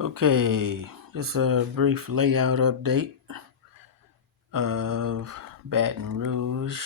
Okay, just a brief layout update of Baton Rouge.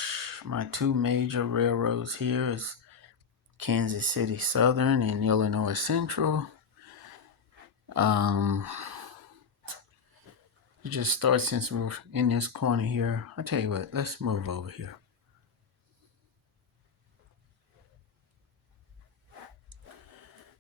My two major railroads here is Kansas City Southern and Illinois Central. Um, just start since we're in this corner here. I'll tell you what, let's move over here.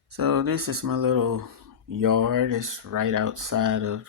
So this is my little yard. It's right outside of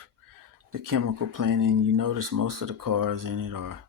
the chemical plant, and you notice most of the cars in it are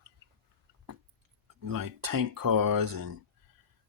like tank cars and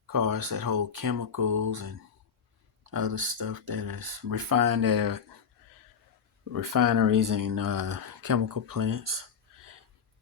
cars that hold chemicals and other stuff that is refined at refineries and chemical plants.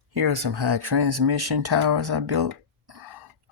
Here are some high transmission towers I built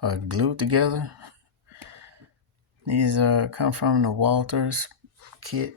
or glued together. These come from the Walters kit.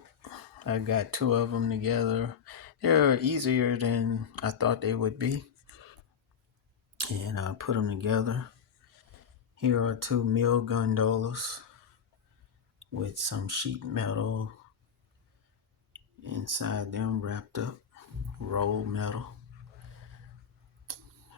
I got two of them together. They're easier than I thought they would be, and I put them together. Here are two mill gondolas with some sheet metal inside them wrapped up, rolled metal.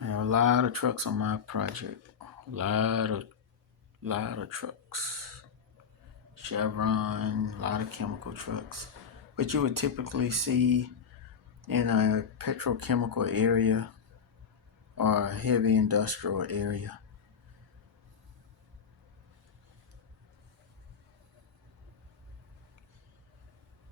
There are a lot of trucks on my project. A lot of trucks. Chevron, a lot of chemical trucks. What you would typically see in a petrochemical area or a heavy industrial area.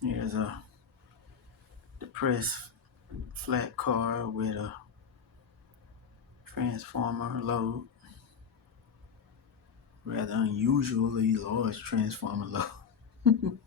Here's a depressed flat car with a transformer load. Rather unusually large transformer load.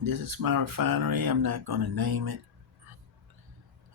This is my refinery. I'm not going to name it.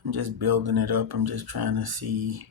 I'm just building it up. I'm just trying to see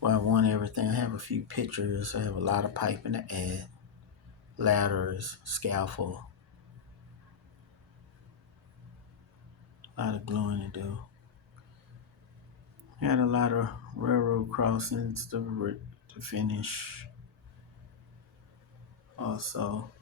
where I want everything. I have a few pictures. I have a lot of piping to add. Ladders, scaffold. A lot of gluing to do. Had a lot of railroad crossings to finish. Also,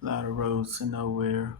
a lot of roads to nowhere.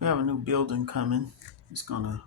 We have a new building coming. It's gonna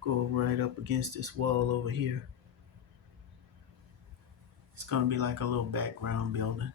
go right up against this wall over here. It's gonna be like a little background building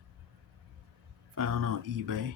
found on eBay.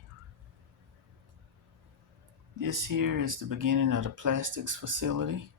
This here is the beginning of the plastics facility.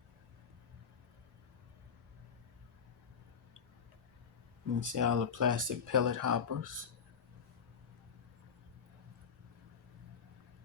You can see all the plastic pellet hoppers.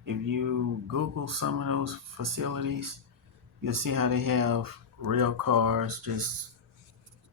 If you Google some of those facilities, you'll see how they have real cars just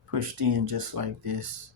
pushed in just like this.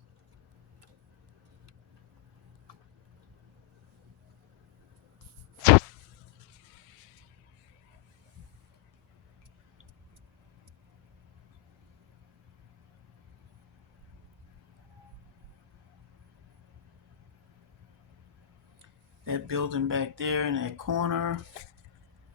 That building back there in that corner,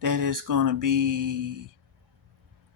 that is going to be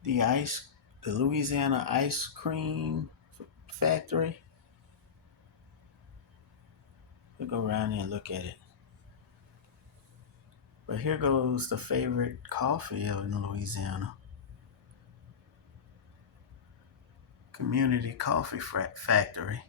the Louisiana ice cream factory. We'll go around there and look at it. But here goes the favorite coffee in Louisiana. Community Coffee Factory.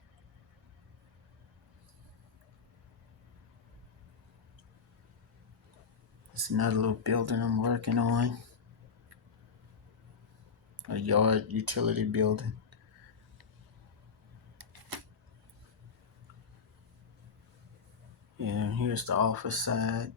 It's another little building I'm working on. A yard utility building. Yeah, here's the office side.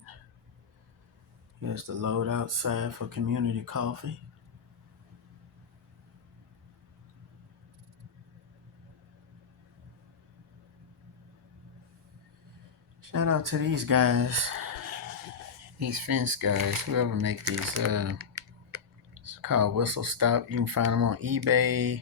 Here's the load outside for Community Coffee. Shout out to these guys. These fence guys, whoever make these. It's called Whistle Stop. You can find them on eBay,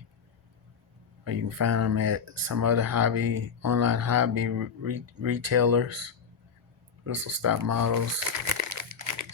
or you can find them at some other online hobby retailers. Whistle Stop models.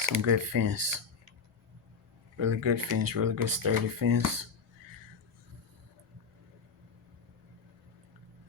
Some good fence. Really good fence, really good sturdy fence.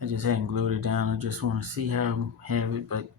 I just hadn't glued it down. I just want to see how I have it, but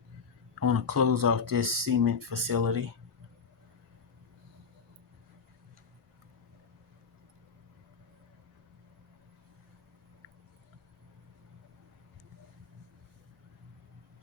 I want to close off this cement facility.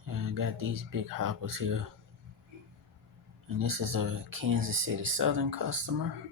And I got these big hoppers here. And this is a Kansas City Southern customer.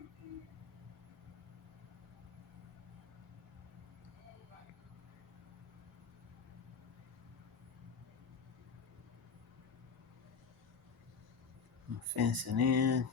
I'm fencing in.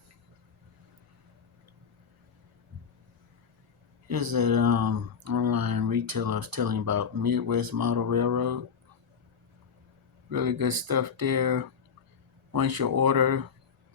Here's that online retailer I was telling you about, Midwest Model Railroad. Really good stuff there. Once you order,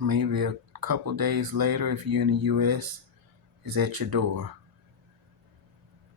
maybe a couple days later, if you're in the US, is at your door.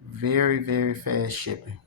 Very, very fast shipping.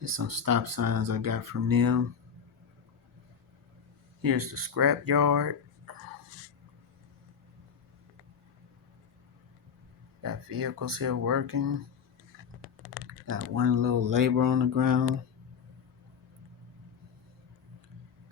Here's some stop signs I got from them. Here's the scrap yard. Got vehicles here working. Got one little labor on the ground.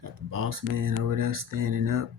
Got the boss man over there standing up.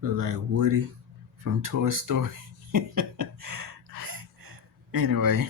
Look like Woody from Toy Story. Anyway,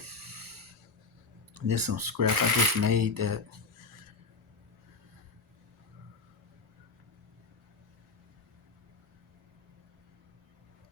there's some scrap. I just made that.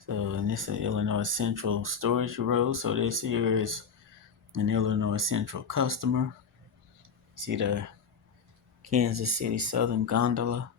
So, and this is Illinois Central Storage Road. So this here is an Illinois Central customer. See the Kansas City Southern gondola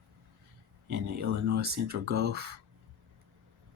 and the Illinois Central Gulf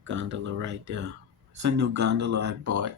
gondola right there. It's a new gondola I bought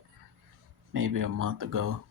maybe a month ago.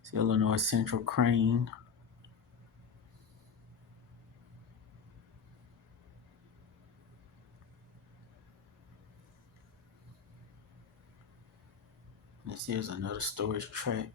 It's the Illinois Central Crane. This here's another storage track.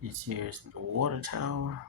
This here's the water tower.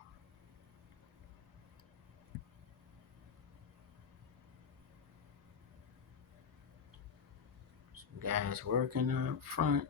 Some guys working up front.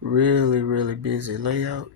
Really, really busy layout.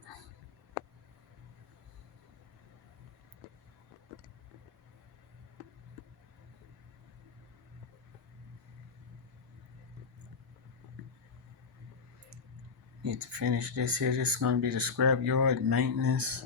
Need to finish this here. This is going to be the scrap yard maintenance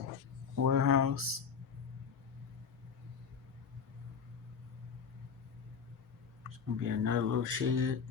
warehouse. It's going to be another little shed.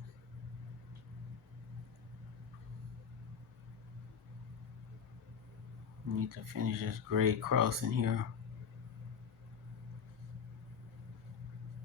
Need to finish this grade crossing here.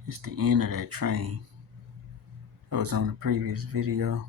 It's the end of that train. That was on the previous video.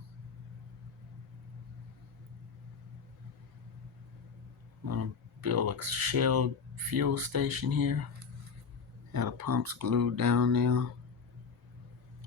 I'm gonna build a shell fuel station here. Got the pumps glued down now.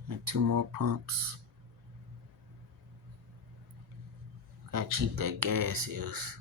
And 2 more pumps. Look how cheap that gas is.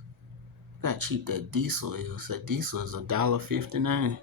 Look how cheap that diesel is. That diesel is $1.59.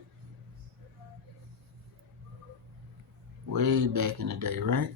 Way back in the day, right?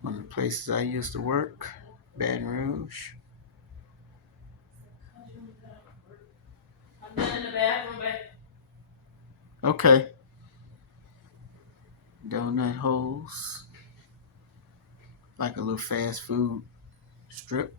One of the places I used to work, Baton Rouge. I'm done in the bathroom, but okay. Donut holes. Like a little fast food strip.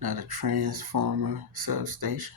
Not a transformer substation.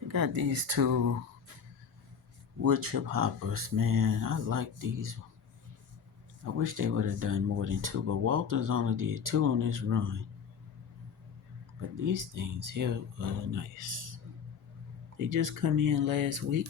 You got these 2 wood chip hoppers, man. I like these. I wish they would have done more than 2, but Walters only did 2 on this run. But these things here are nice. They just come in last week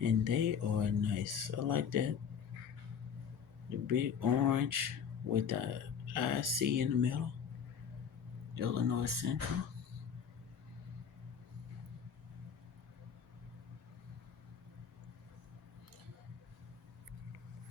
and they are nice. I like that. The big orange with the IC in the middle. Illinois Central.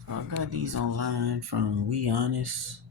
So I got these online from We Honest.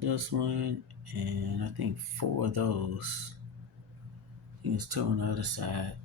This one, and I think 4 of those. I think it's 2 on the other side.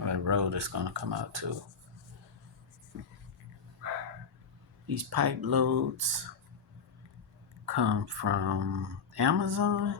Or the road is gonna come out too. These pipe loads come from Amazon.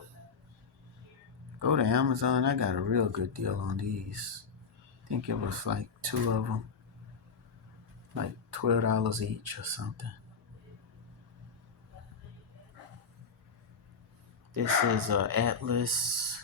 Go to Amazon. I got a real good deal on these. I think it was like 2 of them, like $12 each or something. This is a Atlas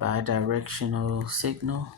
bidirectional signal.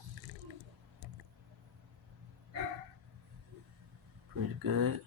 Pretty good.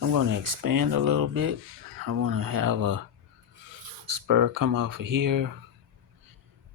I'm going to expand a little bit. I want to have a spur come off of here.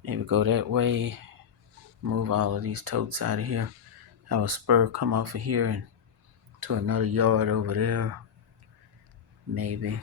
Maybe go that way. Move all of these totes out of here. Have a spur come off of here and to another yard over there. Maybe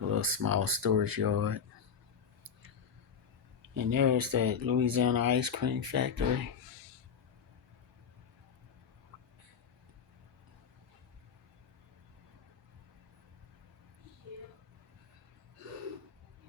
a little small storage yard. And there's that Louisiana ice cream factory.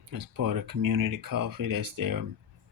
It's part of Community Coffee. That's their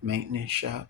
maintenance shop.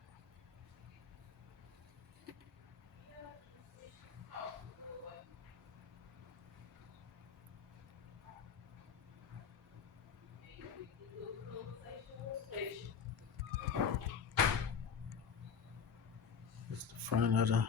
It's the front of the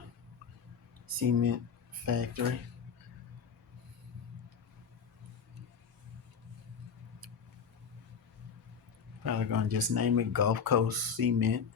cement factory. Probably gonna just name it Gulf Coast Cement.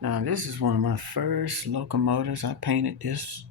Now this is one of my first locomotives. I painted this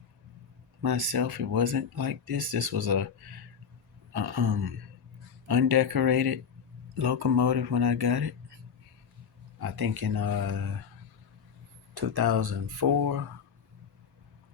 myself. It wasn't like this. This was a undecorated locomotive when I got it. I think in 2004,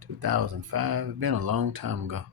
2005. It's been a long time ago.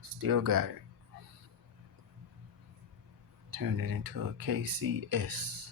Still got it. Turned it into a KCS.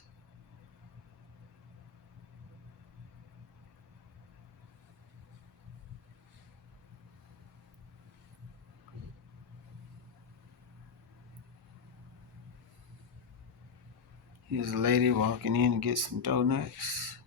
Here's a lady walking in to get some donuts.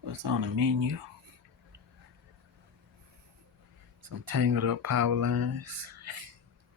What's on the menu? Some tangled up power lines.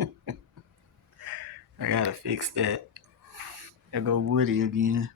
I gotta fix that. There go Woody again.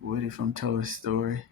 Woody from Toy Story.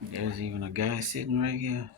There's even a guy sitting right here.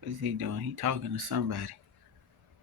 What's he doing? He talking to somebody.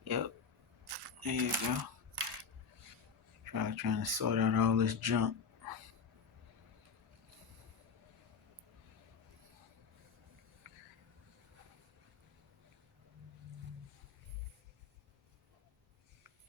Yep. There you go. Probably trying to sort out all this junk.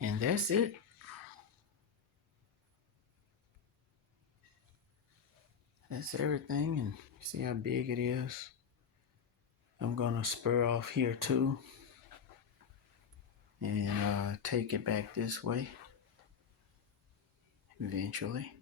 And that's it. That's everything. And see how big it is. I'm gonna spur off here too. And take it back this way. Eventually.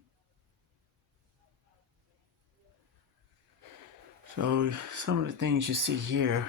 So some of the things you see here,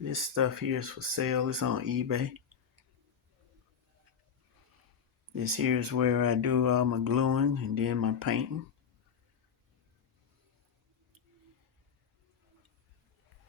this stuff here is for sale. It's on eBay. This here is where I do all my gluing and then my painting.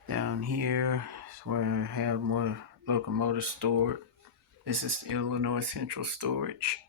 Down here is where I have more locomotives stored. This is Illinois Central Storage.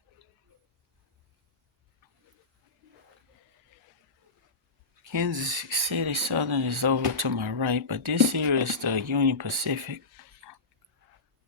Kansas City Southern is over to my right, but this here is the Union Pacific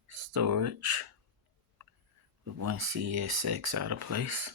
storage with one CSX out of place.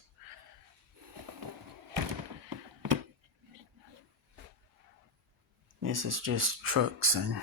This is just trucks and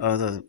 other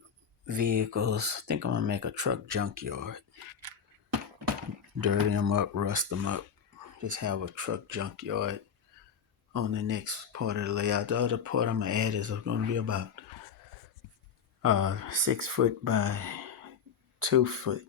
vehicles. I think I'm gonna make a truck junkyard. Dirty them up, rust them up. Just have a truck junkyard on the next part of the layout. The other part I'm gonna add is gonna be about 6 foot by 2 foot.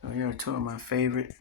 So here are two of my favorite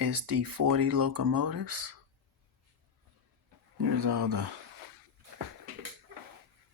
SD40 locomotives. Here's all the.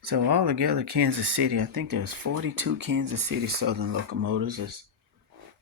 So all together, Kansas City, I think there's 42 Kansas City Southern locomotives.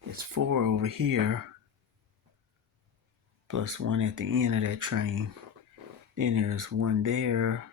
It's 4 over here, plus one at the end of that train. Then there's one there.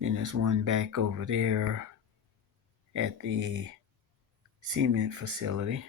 Then there's one back over there at the cement facility.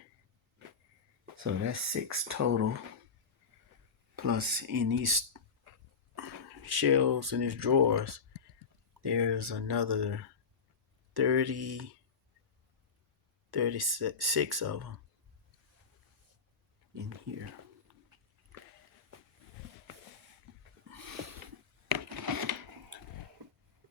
So that's 6 total. Plus in these shelves and these drawers, there's another 36 of them in here.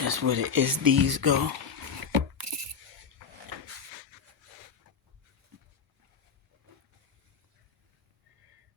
That's where the SDs go.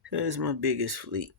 So that's my biggest fleet.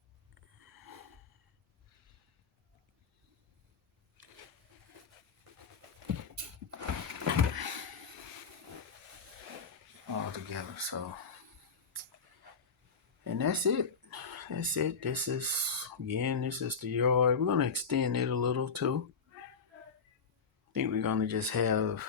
All together, so. And that's it. This is the yard. We're gonna extend it a little too. I think we're gonna just have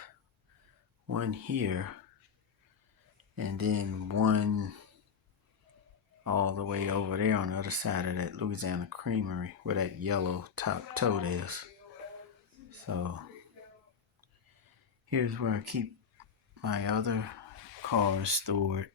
one here and then one all the way over there on the other side of that Louisiana Creamery where that yellow top tote is. So here's where I keep my other cars stored.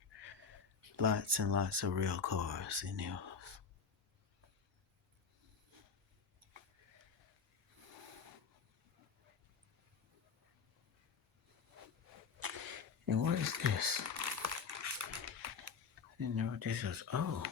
Lots and lots of real cars in there. And what is this? I didn't know what this was. Oh,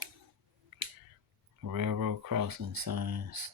railroad crossing signs.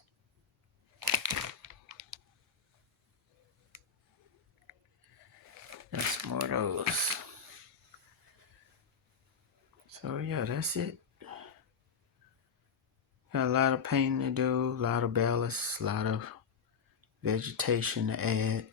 That's more of those. So yeah, that's it. Got a lot of painting to do, a lot of ballast, a lot of vegetation to add.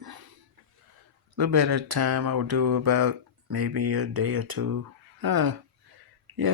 A little bit at a time. I would do about maybe a day or two. Yeah,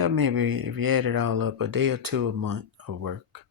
maybe if you add it all up, a day or two a month of work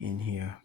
in here.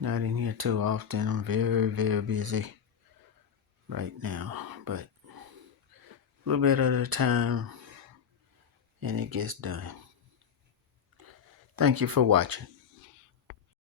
Not in here too often. I'm very, very busy right now, but a little bit at a time and it gets done. Thank you for watching.